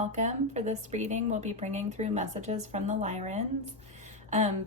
welcome. For this reading, we'll be bringing through messages from the Lyrans.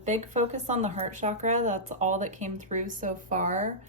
Big focus on the heart chakra. That's all that came through so far.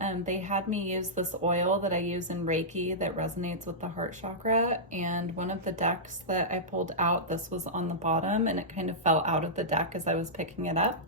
They had me use this oil that I use in Reiki that resonates with the heart chakra. And one of the decks that I pulled out, this was on the bottom and it kind of fell out of the deck as I was picking it up.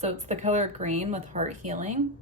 So it's the color green with heart healing.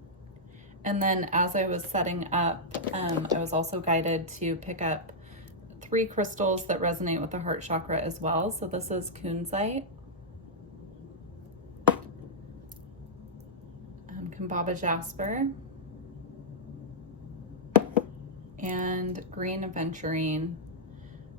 And then as I was setting up, I was also guided to pick up 3 crystals that resonate with the heart chakra as well. So this is kunzite, Kumbaba jasper, and green aventurine.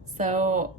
So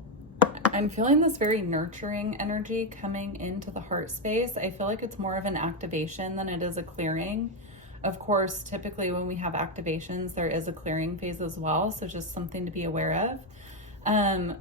I'm feeling this very nurturing energy coming into the heart space. I feel like it's more of an activation than it is a clearing. Of course, typically when we have activations, there is a clearing phase as well. So just something to be aware of.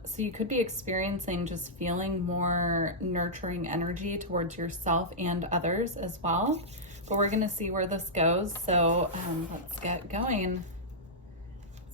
So you could be experiencing just feeling more nurturing energy towards yourself and others as well. But we're going to see where this goes. So let's get going.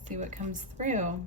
See what comes through.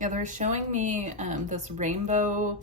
Yeah, they're showing me this rainbow.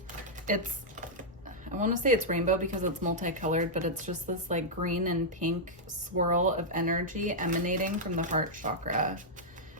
I want to say it's rainbow because it's multicolored, but it's just this like green and pink swirl of energy emanating from the heart chakra.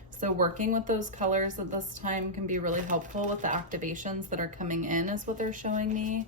So working with those colors at this time can be really helpful with the activations that are coming in is what they're showing me.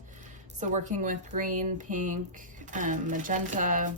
So working with green, pink, magenta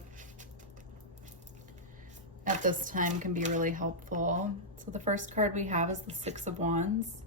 at this time can be really helpful. So the first card we have is the 6 of Wands.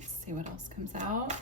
See what else comes out.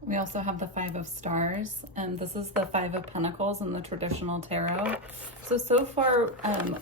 We also have the 5 of Stars, and this is the 5 of Pentacles in the traditional tarot. So far,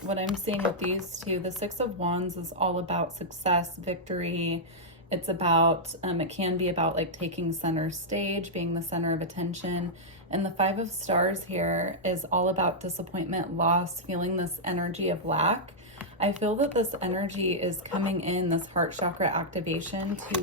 what I'm seeing with these two, the 6 of Wands is all about success, victory. It's about, it can be about like taking center stage, being the center of attention. And the 5 of Stars here is all about disappointment, loss, feeling this energy of lack. I feel that this energy is coming in, this heart chakra activation, to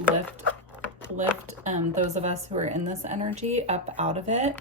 lift those of us who are in this energy up out of it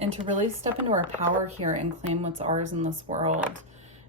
and to really step into our power here and claim what's ours in this world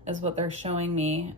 is what they're showing me.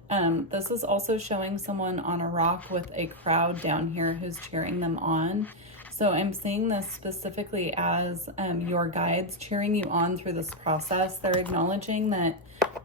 This is also showing someone on a rock with a crowd down here who's cheering them on. So I'm seeing this specifically as your guides cheering you on through this process. They're acknowledging that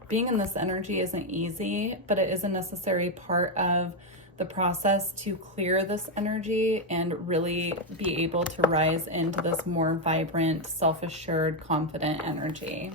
being in this energy isn't easy, but it is a necessary part of the process to clear this energy and really be able to rise into this more vibrant, self-assured, confident energy.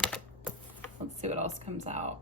Let's see what else comes out.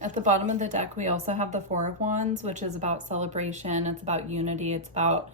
At the bottom of the deck, we also have the 4 of Wands, which is about celebration. It's about unity. It's about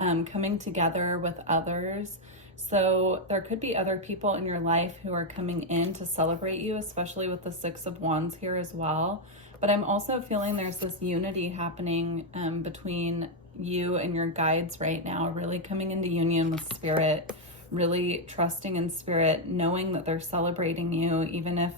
coming together with others. So there could be other people in your life who are coming in to celebrate you, especially with the 6 of Wands here as well. But I'm also feeling there's this unity happening between you and your guides right now, really coming into union with spirit, really trusting in spirit, knowing that they're celebrating you, even if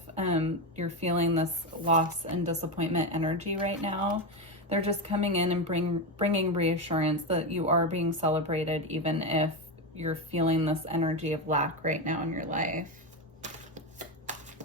you're feeling this loss and disappointment energy right now. They're just coming in and bringing reassurance that you are being celebrated, even if you're feeling this energy of lack right now in your life.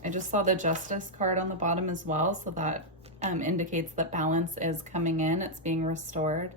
I just saw the Justice card on the bottom as well, so that indicates that balance is coming in, it's being restored.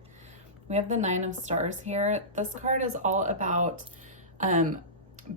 We have the 9 of Stars here. This card is all about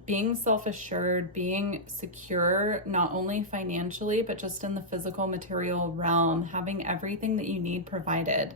being self-assured, being secure, not only financially, but just in the physical material realm, having everything that you need provided.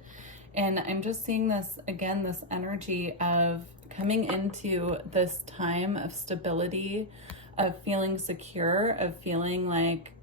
And I'm just seeing this, again, this energy of coming into this time of stability, of feeling secure, of feeling like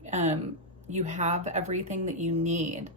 you have everything that you need.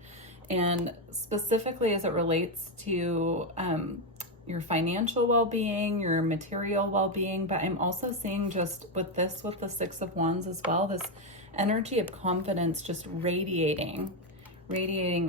And specifically as it relates to your financial well-being, your material well-being, but I'm also seeing just with the 6 of Wands as well, this energy of confidence just radiating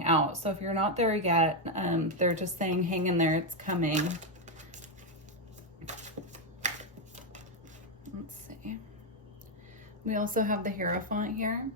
out. So if you're not there yet, they're just saying, hang in there, it's coming. Let's see. We also have the Hierophant here.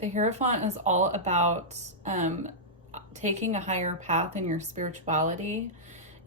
The Hierophant is all about taking a higher path in your spirituality.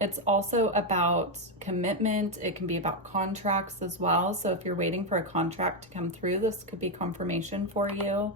It's also about commitment. It can be about contracts as well. So if you're waiting for a contract to come through, this could be confirmation for you,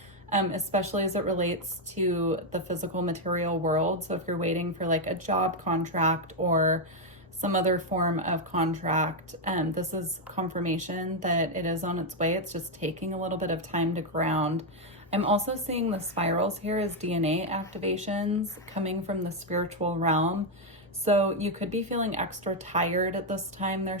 especially as it relates to the physical material world. So if you're waiting for like a job contract or some other form of contract, this is confirmation that it is on its way. It's just taking a little bit of time to ground. I'm also seeing the spirals here as DNA activations coming from the spiritual realm. So you could be feeling extra tired at this time, they're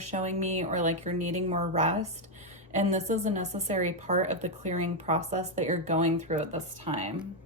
showing me, or like you're needing more rest. And this is a necessary part of the clearing process that you're going through at this time.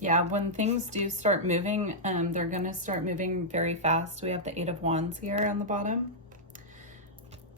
Yeah, when things do start moving, they're going to start moving very fast. We have the 8 of Wands here on the bottom.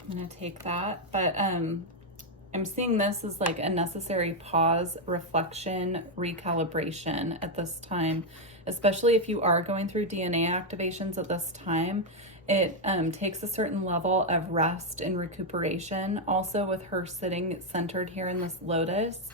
I'm going to take that. But I'm seeing this as like a necessary pause, reflection, recalibration at this time, especially if you are going through DNA activations at this time. It takes a certain level of rest and recuperation. Also with her sitting centered here in this lotus,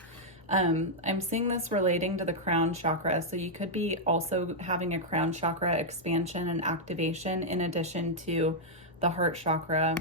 I'm seeing this relating to the crown chakra. So you could be also having a crown chakra expansion and activation in addition to the heart chakra.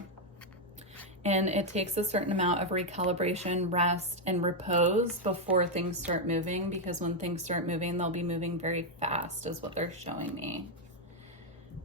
And it takes a certain amount of recalibration, rest, and repose before things start moving, because when things start moving, they'll be moving very fast is what they're showing me.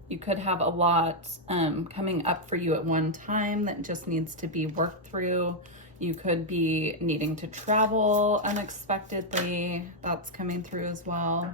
You could have a lot coming up for you at one time that just needs to be worked through. You could be needing to travel unexpectedly. That's coming through as well.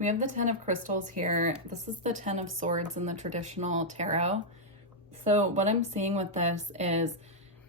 We have the 10 of Crystals here. This is the 10 of Swords in the traditional tarot. So what I'm seeing with this is,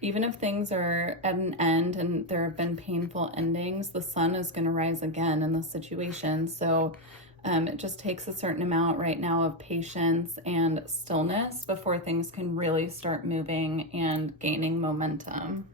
even if things are at an end and there have been painful endings, the sun is going to rise again in this situation. So it just takes a certain amount right now of patience and stillness before things can really start moving and gaining momentum.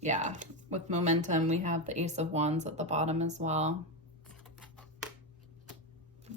Yeah, with momentum, we have the Ace of Wands at the bottom as well.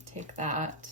Take that.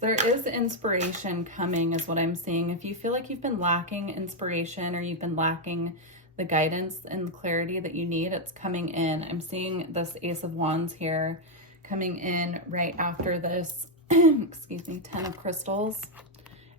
There is inspiration coming is what I'm seeing. If you feel like you've been lacking inspiration or you've been lacking the guidance and clarity that you need, it's coming in. I'm seeing this Ace of Wands here coming in right after this, excuse me, 10 of Crystals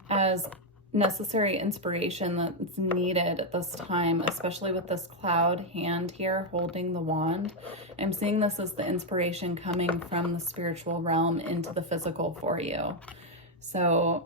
as necessary inspiration that's needed at this time, especially with this cloud hand here holding the wand. I'm seeing this as the inspiration coming from the spiritual realm into the physical for you. So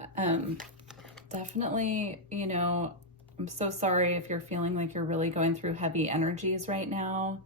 definitely, you know, I'm so sorry if you're feeling like you're really going through heavy energies right now.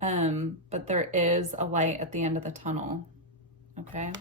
But there is a light at the end of the tunnel. Okay.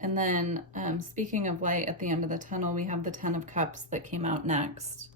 And then speaking of light at the end of the tunnel, we have the 10 of Cups that came out next.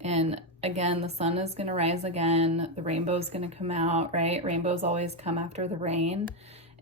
And again, the sun is going to rise again. The rainbow is going to come out, right? Rainbows always come after the rain.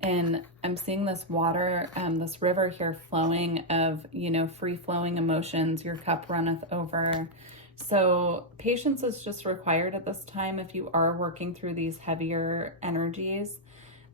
And I'm seeing this water, this river here flowing of, you know, free flowing emotions. Your cup runneth over. So patience is just required at this time if you are working through these heavier energies.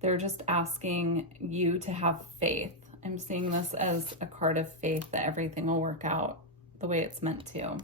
They're just asking you to have faith. I'm seeing this as a card of faith that everything will work out the way it's meant to.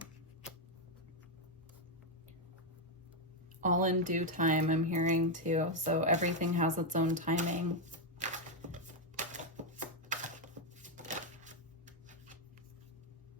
All in due time, I'm hearing too. So everything has its own timing.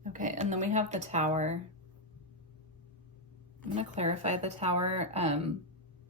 Okay, and then we have the Tower. I'm going to clarify the Tower,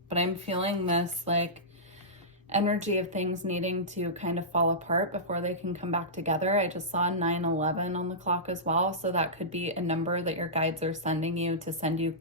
but I'm feeling this like energy of things needing to kind of fall apart before they can come back together. I just saw 9/11 on the clock as well, so that could be a number that your guides are sending you to send you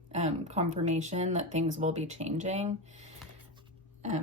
confirmation that things will be changing.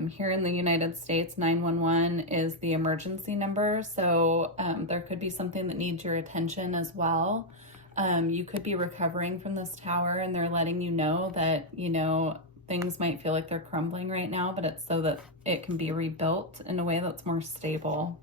Here in the United States, 911 is the emergency number, so there could be something that needs your attention as well. You could be recovering from this Tower and they're letting you know that, you know, things might feel like they're crumbling right now, but it's so that it can be rebuilt in a way that's more stable.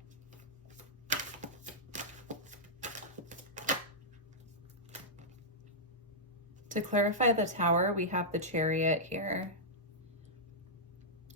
To clarify the Tower, we have the Chariot here.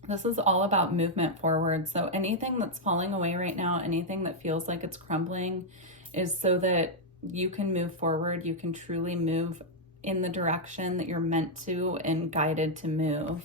This is all about movement forward. So anything that's falling away right now, anything that feels like it's crumbling, is so that you can move forward. You can truly move in the direction that you're meant to and guided to move.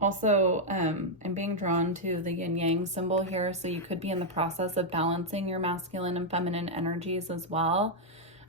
Also, I'm being drawn to the yin yang symbol here, so you could be in the process of balancing your masculine and feminine energies as well.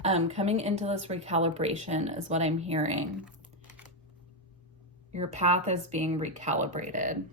Coming into this recalibration is what I'm hearing. Your path is being recalibrated.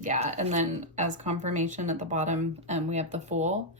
Yeah, and then as confirmation at the bottom, we have the Fool,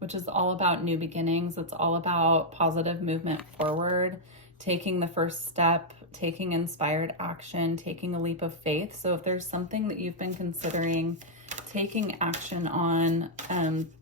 which is all about new beginnings. It's all about positive movement forward, taking the first step, taking inspired action, taking a leap of faith. So if there's something that you've been considering taking action on,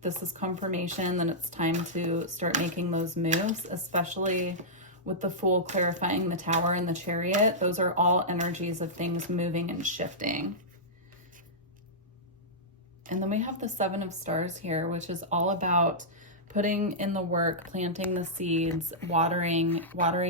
this is confirmation that it's time to start making those moves, especially with the Fool clarifying the Tower and the Chariot. Those are all energies of things moving and shifting. And then we have the Seven of Stars here, which is all about putting in the work, planting the seeds, watering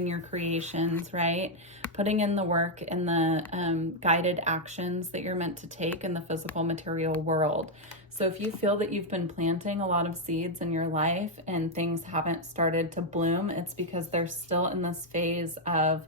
your creations, right? Putting in the work and the guided actions that you're meant to take in the physical material world. So if you feel that you've been planting a lot of seeds in your life and things haven't started to bloom, it's because they're still in this phase of,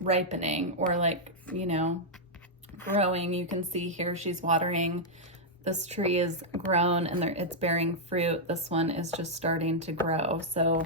ripening or growing. You can see here she's watering. This tree is grown and it's bearing fruit. This one is just starting to grow. So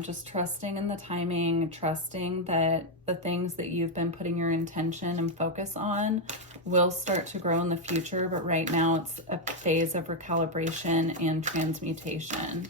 just trusting in the timing, trusting that the things that you've been putting your intention and focus on will start to grow in the future. But right now it's a phase of recalibration and transmutation.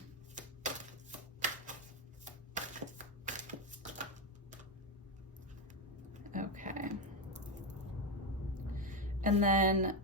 And then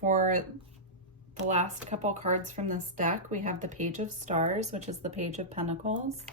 for the last couple cards from this deck, we have the Page of Stars, which is the Page of Pentacles.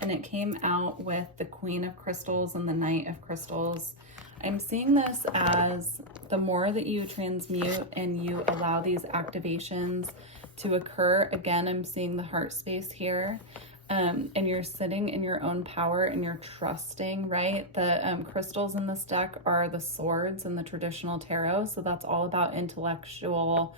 And it came out with the Queen of Crystals and the Knight of Crystals. I'm seeing this as the more that you transmute and you allow these activations to occur, again, I'm seeing the heart space here. And you're sitting in your own power and you're trusting, right? The crystals in this deck are the swords in the traditional tarot. So that's all about intellectual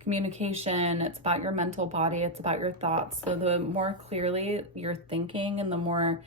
communication. It's about your mental body. It's about your thoughts. So the more clearly you're thinking and the more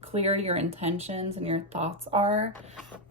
clear your intentions and your thoughts are,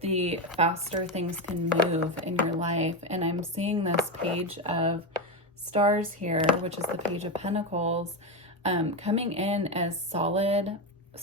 the faster things can move in your life. And I'm seeing this Page of Stars here, which is the Page of Pentacles, coming in as solid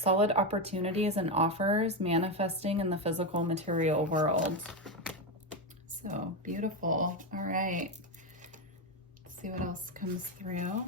opportunities and offers manifesting in the physical material world. So beautiful. All right. Let's see what else comes through.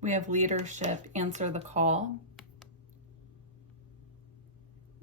We have leadership, answer the call.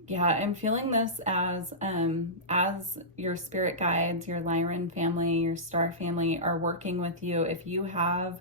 Yeah, I'm feeling this as your spirit guides, your Lyran family, your star family are working with you. If you have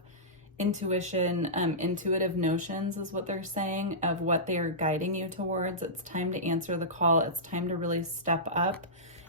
intuition, intuitive notions is what they're saying of what they are guiding you towards, it's time to answer the call. It's time to really step up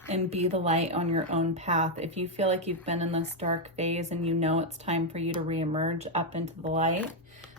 and be the light on your own path. If you feel like you've been in this dark phase and you know it's time for you to reemerge up into the light,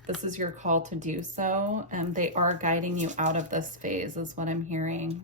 this is your call to do so. They are guiding you out of this phase is what I'm hearing.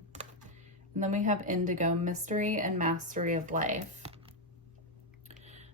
And then we have Indigo, mystery and mastery of life.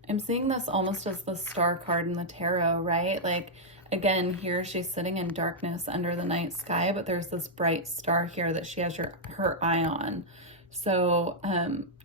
I'm seeing this almost as the star card in the tarot, right? Like, again, here she's sitting in darkness under the night sky, but there's this bright star here that she has her eye on. So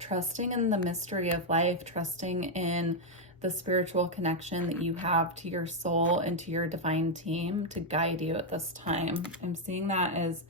trusting in the mystery of life, trusting in the spiritual connection that you have to your soul and to your divine team to guide you at this time. I'm seeing that as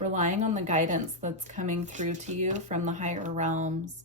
relying on the guidance that's coming through to you from the higher realms.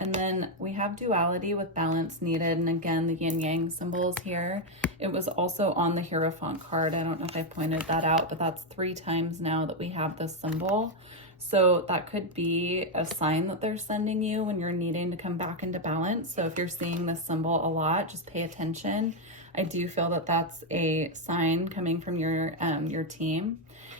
And then we have duality with balance needed. And again, the yin yang symbols here. It was also on the Hierophant card. I don't know if I pointed that out, but that's 3 times now that we have this symbol. So that could be a sign that they're sending you when you're needing to come back into balance. So if you're seeing this symbol a lot, just pay attention. I do feel that that's a sign coming from your team.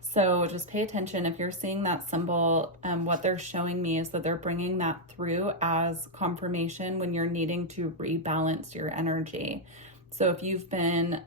So just pay attention. If you're seeing that symbol, what they're showing me is that they're bringing that through as confirmation when you're needing to rebalance your energy. So if you've been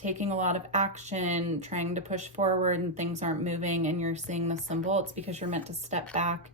taking a lot of action, trying to push forward and things aren't moving and you're seeing the symbol, it's because you're meant to step back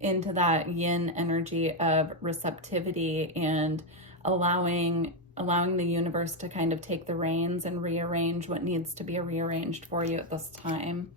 into that yin energy of receptivity and allowing the universe to kind of take the reins and rearrange what needs to be rearranged for you at this time.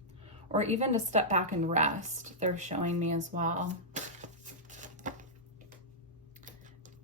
Or even to step back and rest, they're showing me as well.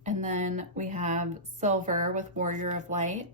And then we have silver with Warrior of Light.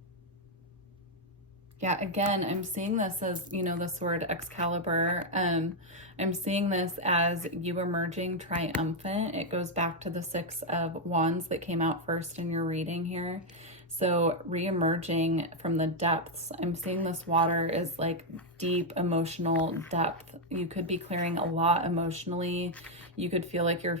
Yeah, again, I'm seeing this as, you know, the sword Excalibur. I'm seeing this as you emerging triumphant. It goes back to the 6 of Wands that came out first in your reading here. So re-emerging from the depths. I'm seeing this water is like deep emotional depth. You could be clearing a lot emotionally. You could feel like you're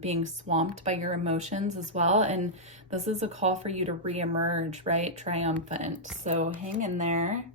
being swamped by your emotions as well. And this is a call for you to re-emerge, right? Triumphant. So hang in there.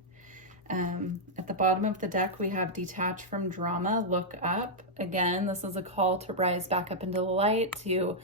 At the bottom of the deck, we have detach from drama, look up. Again, this is a call to rise back up into the light, to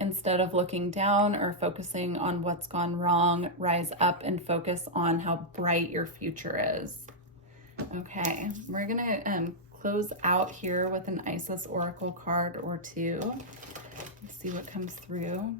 instead of looking down or focusing on what's gone wrong, rise up and focus on how bright your future is. Okay, we're gonna close out here with an Isis Oracle card or two. Let's see what comes through.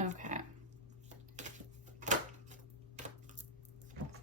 Okay.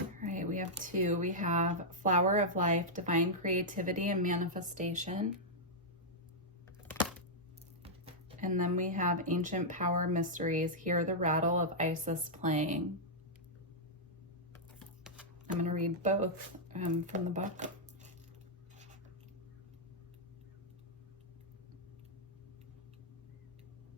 All right, we have two. We have Flower of Life, Divine Creativity and Manifestation. And then we have Ancient Power Mysteries, Hear the Rattle of Isis Playing. I'm going to read both from the book.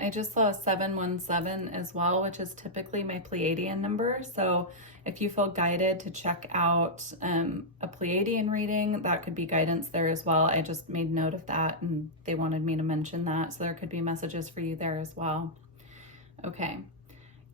I just saw 717 as well, which is typically my Pleiadian number. So if you feel guided to check out a Pleiadian reading, that could be guidance there as well. I just made note of that and they wanted me to mention that. So there could be messages for you there as well. Okay.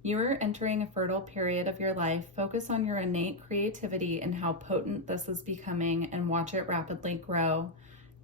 You are entering a fertile period of your life. Focus on your innate creativity and how potent this is becoming and watch it rapidly grow.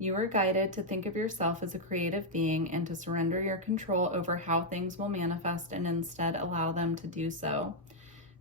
You are guided to think of yourself as a creative being and to surrender your control over how things will manifest and instead allow them to do so.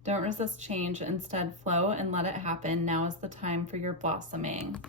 Don't resist change, instead flow and let it happen. Now is the time for your blossoming.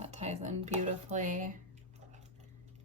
That ties in beautifully.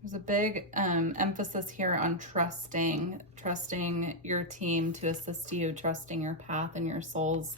There's a big emphasis here on trusting your team to assist you, trusting your path and your soul's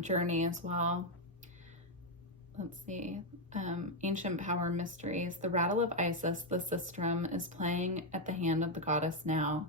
journey as well. Let's see. Ancient Power Mysteries. The rattle of Isis, the sistrum, is playing at the hand of the goddess now.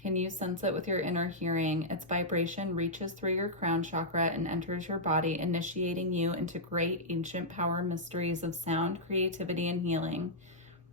Can you sense it with your inner hearing? Its vibration reaches through your crown chakra and enters your body, initiating you into great ancient power mysteries of sound, creativity, and healing.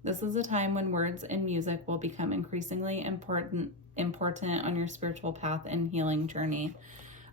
This is a time when words and music will become increasingly important on your spiritual path and healing journey.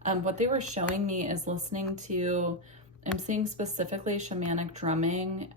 What they were showing me is listening to, I'm seeing specifically shamanic drumming,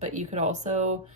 but you could also,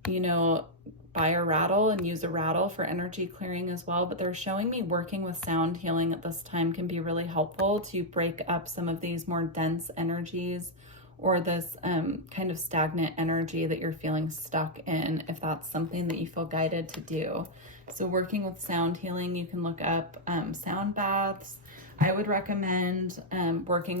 you know, buy a rattle and use a rattle for energy clearing as well. But they're showing me working with sound healing at this time can be really helpful to break up some of these more dense energies or this kind of stagnant energy that you're feeling stuck in, if that's something that you feel guided to do. So working with sound healing, you can look up sound baths. I would recommend working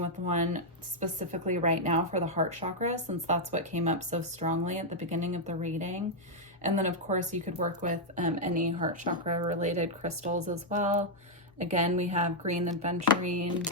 with one specifically right now for the heart chakra, since that's what came up so strongly at the beginning of the reading. And then of course you could work with any heart chakra related crystals as well. Again, we have green aventurine,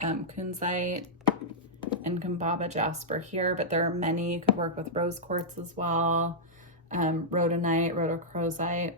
kunzite, and Kumbaba jasper here, but there are many. You could work with rose quartz as well, rhodonite, rhodochrosite.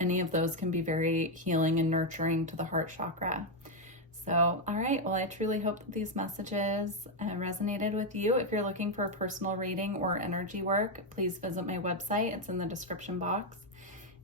Any of those can be very healing and nurturing to the heart chakra. So, all right, well, I truly hope that these messages resonated with you. If you're looking for a personal reading or energy work, please visit my website. It's in the description box.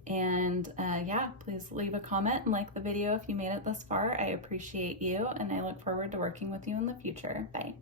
And yeah, please leave a comment and like the video if you made it this far. I appreciate you, and I look forward to working with you in the future. Bye.